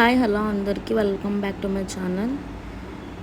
Hi hello అందరికీ welcome back to my channel.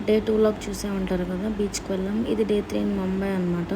Day 2 vlog చూసే ఉంటారు కదా, బీచ్కి వెళ్ళాం. ఇది డే 3 ఇన్ ముంబై అనమాట.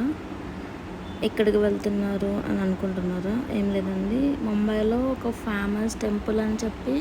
ఎక్కడికి వెళ్తున్నారు అని అనుకుంటున్నారా? ఏం లేదండి, ముంబైలో ఒక ఫేమస్ టెంపుల్ అని చెప్పి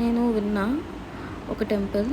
నేను విన్నా. ఒక టెంపుల్,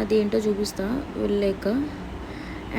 అది ఏంటో చూపిస్తా వెళ్ళాక.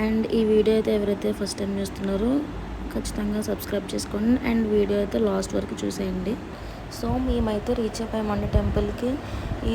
అండ్ ఈ వీడియో అయితే ఎవరైతే ఫస్ట్ టైం చూస్తున్నారో ఖచ్చితంగా సబ్స్క్రైబ్ చేసుకోండి అండ్ వీడియో అయితే లాస్ట్ వరకు చూసేయండి. సో మేమైతే రీచ్ అయిపోయామండి టెంపుల్కి.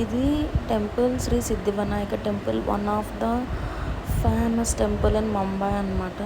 ఇది temple Shri Siddhi Vinayaka temple, one of the famous temple in Mumbai అనమాట.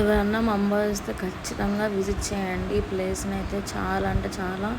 ఎవరన్నా ముంబై వస్తే ఖచ్చితంగా విజిట్ చేయండి. ఈ ప్లేస్ని అయితే చాలా అంటే చాలా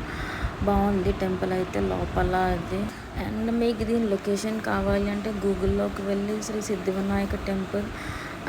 బాగుంది టెంపుల్ అయితే లోపల అది. అండ్ మీకు దీని లొకేషన్ కావాలి అంటే గూగుల్లోకి వెళ్ళి శ్రీ సిద్ధి వినాయక టెంపుల్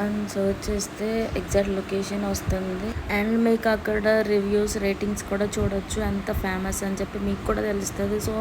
అని సర్చ్ చేస్తే ఎగ్జాక్ట్ లొకేషన్ వస్తుంది. అండ్ మీకు అక్కడ రివ్యూస్ రేటింగ్స్ కూడా చూడొచ్చు, ఎంత ఫేమస్ అని చెప్పి మీకు కూడా తెలుస్తుంది. సో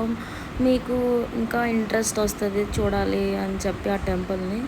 మీకు ఇంకా ఇంట్రెస్ట్ వస్తుంది చూడాలి అని చెప్పి ఆ టెంపుల్ని.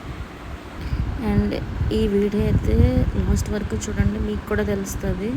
అండ్ ఈ వీడియో అయితే లాస్ట్ వరకు చూడండి, మీకు కూడా తెలుస్తుంది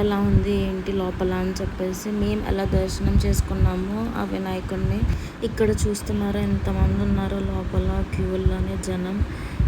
ఎలా ఉంది ఏంటి లోపల అని చెప్పేసి. మేము ఎలా దర్శనం చేసుకున్నాము ఆ వినాయకుడిని. ఇక్కడ చూస్తున్నారో ఎంతమంది ఉన్నారో లోపల క్యూల్లోనే జనం.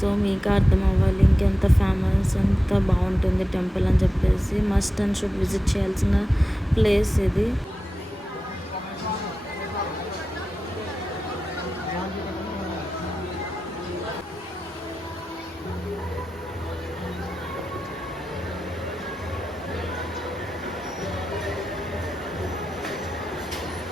సో మీకు అర్థం అవ్వాలి ఇంకెంత ఫేమస్, ఎంత బాగుంటుంది టెంపుల్ అని చెప్పేసి. మస్ట్ అండ్ షుడ్ విజిట్ చేయాల్సిన ప్లేస్ ఇది.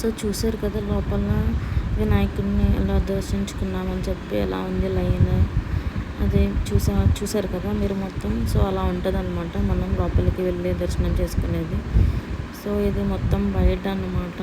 సో చూసారు కదా లోపల వినాయకుడిని ఎలా దర్శించుకున్నామని చెప్పి, ఎలా ఉంది లైన్ అదే చూసారు కదా మీరు మొత్తం. సో అలా ఉంటుంది అనమాట మనం లోపలికి వెళ్ళి దర్శనం చేసుకునేది. సో ఇది మొత్తం బయట అన్నమాట.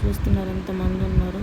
చూస్తున్నారు ఎంతమంది ఉన్నారు.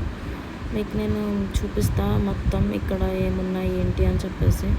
మీకు నేను చూపిస్తా మొత్తం ఇక్కడ ఏమున్నాయి ఏంటి అని చెప్పేసి.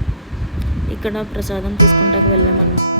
ఇక్కడ ప్రసాదం తీసుకుంటాకి వెళ్ళామన్నమాట.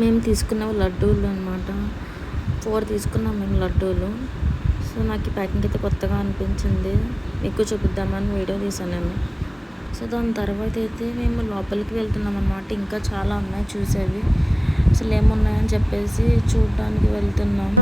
మేము తీసుకున్న లడ్డూలు అనమాట. 4 తీసుకున్నాం మేము లడ్డూలు. సో నాకు ఈ ప్యాకింగ్ అయితే కొత్తగా అనిపించింది, మీకు చూపిద్దామని వీడియో తీసాను నేను. సో దాని తర్వాత అయితే మేము లోపలికి వెళ్తున్నాం అనమాట. ఇంకా చాలా ఉన్నాయి చూసేవి. అసలు ఏమున్నాయని చెప్పేసి చూడడానికి వెళ్తున్నాం.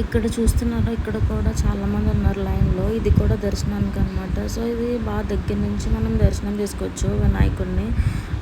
ఇక్కడ చూస్తున్నారో ఇక్కడ కూడా చాలామంది ఉన్నారు లైన్లో. ఇది కూడా దర్శనానికి అనమాట. సో ఇది బాగా దగ్గర నుంచి మనం దర్శనం చేసుకోవచ్చు వినాయకుడిని.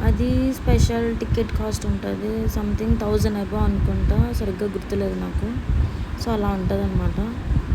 అది స్పెషల్ టికెట్ కాస్ట్ ఉంటుంది, సంథింగ్ 1000 అబో అనుకుంటా, సరిగ్గా గుర్తులేదు నాకు. సో అలా ఉంటుంది అనమాట.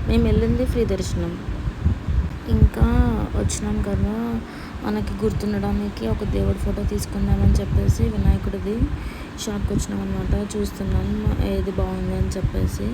మేము వెళ్ళింది ఫ్రీ దర్శనం. ఇంకా వచ్చినాం కదా, మనకి గుర్తుండడానికి ఒక దేవుడి ఫోటో తీసుకుందామని చెప్పేసి వినాయకుడిది షాప్కి వచ్చినాం అనమాట. చూస్తున్నాం ఏది బాగుంది అని చెప్పేసి.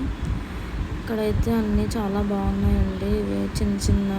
ఇక్కడైతే అన్నీ చాలా బాగున్నాయండి. చిన్న చిన్న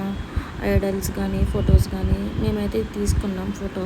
ఐడల్స్ కానీ ఫొటోస్ కానీ. మేమైతే తీసుకున్నాం ఫోటో.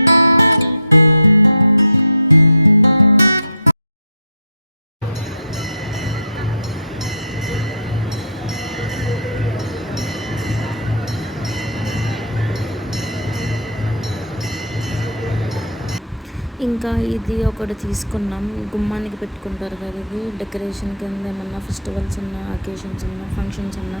ఇంకా ఇది ఒకటి తీసుకున్నాం, గుమ్మానికి పెట్టుకుంటారు కదా, ఇది డెకరేషన్ కింద. ఏమన్నా ఫెస్టివల్స్ ఉన్నా, అకేషన్స్ ఉన్నా, ఫంక్షన్స్ ఉన్నా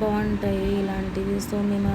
బాగుంటాయి ఇలాంటివి. సో మేము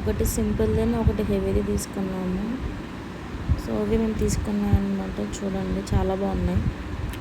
ఒకటి సింపుల్దని ఒకటి హెవీది తీసుకున్నాము. సో అవి మేము తీసుకున్నాం అనమాట. చూడండి చాలా బాగున్నాయి,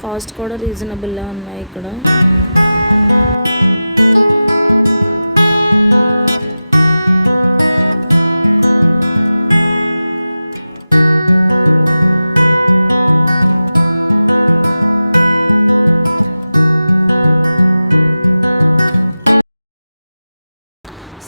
కాస్ట్ కూడా రీజనబుల్గా ఉన్నాయి ఇక్కడ.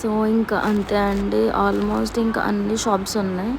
సో ఇంకా అంతే అండి, ఆల్మోస్ట్ ఇంకా అన్ని షాప్స్ ఉన్నాయి.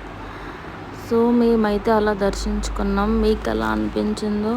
సో మేమైతే అలా దర్శించుకున్నాం. మీకు ఎలా అనిపించిందో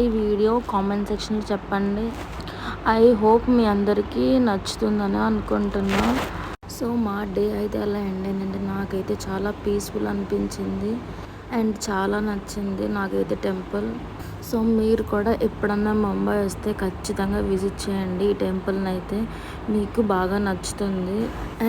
ఈ వీడియో కామెంట్ సెక్షన్లో చెప్పండి. ఐ హోప్ మీ అందరికీ నచ్చుతుందని అనుకుంటున్నా. సో మా డే అయితే అలా ఎండ్ అయిందండి. నాకైతే చాలా పీస్ఫుల్ అనిపించింది అండ్ చాలా నచ్చింది నాకైతే టెంపుల్. సో మీరు కూడా ఎప్పుడన్నా ముంబై వస్తే ఖచ్చితంగా విజిట్ చేయండి ఈ టెంపుల్ని అయితే, మీకు బాగా నచ్చుతుంది.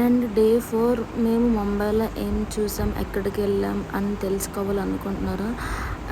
అండ్ డే 4 మేము ముంబైలో ఏం చూసాం, ఎక్కడికి వెళ్ళాం అని తెలుసుకోవాలనుకుంటున్నారా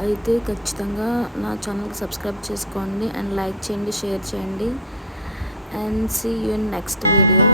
అయితే ఖచ్చితంగా నా ఛానల్కి సబ్స్క్రైబ్ చేసుకోండి అండ్ లైక్ చేయండి, షేర్ చేయండి. And see you in next video.